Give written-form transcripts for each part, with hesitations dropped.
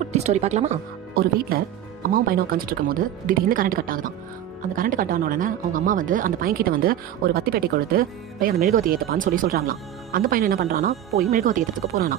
குட்டி ஸ்டோரி பார்க்கலாமா? ஒரு வீட்டில் அம்மாவும் பையனும் உட்காந்துட்டு இருக்கும்போது திடீர்னு கரண்ட் கட் ஆகுதான். அந்த கரண்ட் கட் ஆன உடனே அவங்க அம்மா வந்து அந்த பையன் கிட்ட வந்து ஒரு வத்தி பெட்டி கொடுத்து போய் அந்த மெழுகுவத்தி ஏற்றப்பான்னு சொல்றாங்களாம். அந்த பையன் என்ன பண்ணுறானா, போய் மெழுகுவத்தி ஏற்றத்துக்கு போறானா.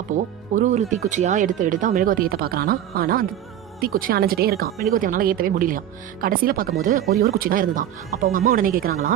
அப்போ ஒரு தீக்குச்சியா எடுத்து எடுத்து அவன் மெழுகுவத்தி ஏற்ற பார்க்கறானா. ஆனால் அந்த தீக்குச்சி அணைஞ்சிட்டே இருக்கான். மெழுகுவத்தி அவனால ஏற்றவே முடியலையா. கடைசியில் பார்க்கும்போது ஒரு குச்சி தான் இருந்துதான். அப்போ அவங்க அம்மா உடனே கேட்குறாங்களா,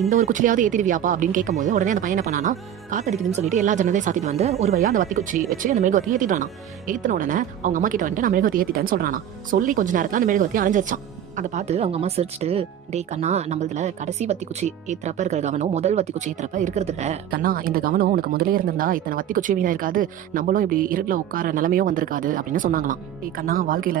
இந்த ஒரு குச்சியாவது ஏற்றிடுவியாப்பா அப்படின்னு கேட்கும்போது உடனே அந்த பையனை பண்ணானா, காத்தடிக்குதுன்னு சொல்லிட்டு எல்லா ஜன்னலையும் சாத்திட்டு வந்து ஒரு வழியா அந்த வத்தி குச்சி வச்சு அந்த மெழுகுவத்தி ஏற்றிட்டானா. ஏற்றின உடனே அவங்க அம்மா கிட்ட வந்துட்டு நான் மெழுகுவத்தி ஏற்றிட்டேன்னு சொல்றானா. சொல்லி கொஞ்ச நேரத்தில் அந்த மெழுகுவத்தி அணைஞ்சிருச்சான். அதை பார்த்து அவங்க அம்மா சிரிச்சுட்டு, டே கண்ணா, நம்மளதுல கடைசி வத்தி குச்சி ஏத்துறப்ப இருக்கிற கவனம் முதல் வத்தி குச்சி ஏத்துறப்ப இருக்கிறது இல்ல கண்ணா. இந்த கவனம் உனக்கு முதலே இருந்திருந்தா இத்தனை வத்தி குச்சி வீணா இருக்காது, நம்மளும் இப்படி இருட்டில் உட்கார நிலைமையோ வந்திருக்காது அப்படின்னு சொன்னாங்களாம். டே கண்ணா, வாழ்க்கையில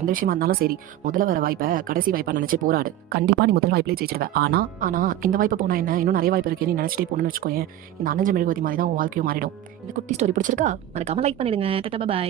எந்த விஷயமா இருந்தாலும் சரி, முதல்ல வர வாய்ப்பை கடைசி வாய்ப்பா நினைச்சு போராடு. கண்டிப்பா நீ முதல் வாய்ப்பிலே ஜெயிச்சிடுவ. ஆனா இந்த வாய்ப்பு போனா என்ன, இன்னும் நிறைய வாய்ப்பு இருக்கு, நீ நினைச்சிட்டே போகணும்னு வச்சுக்கோயேன், இந்த அணைஞ்ச மெழுகுவத்தி மாதிரி தான் உன் வாழ்க்கையும் மாறிடும். இந்த குட்டி ஸ்டோரி பிடிச்சிருக்கா? மறக்காம லைக் பண்ணிடுங்க. டாடா, பை.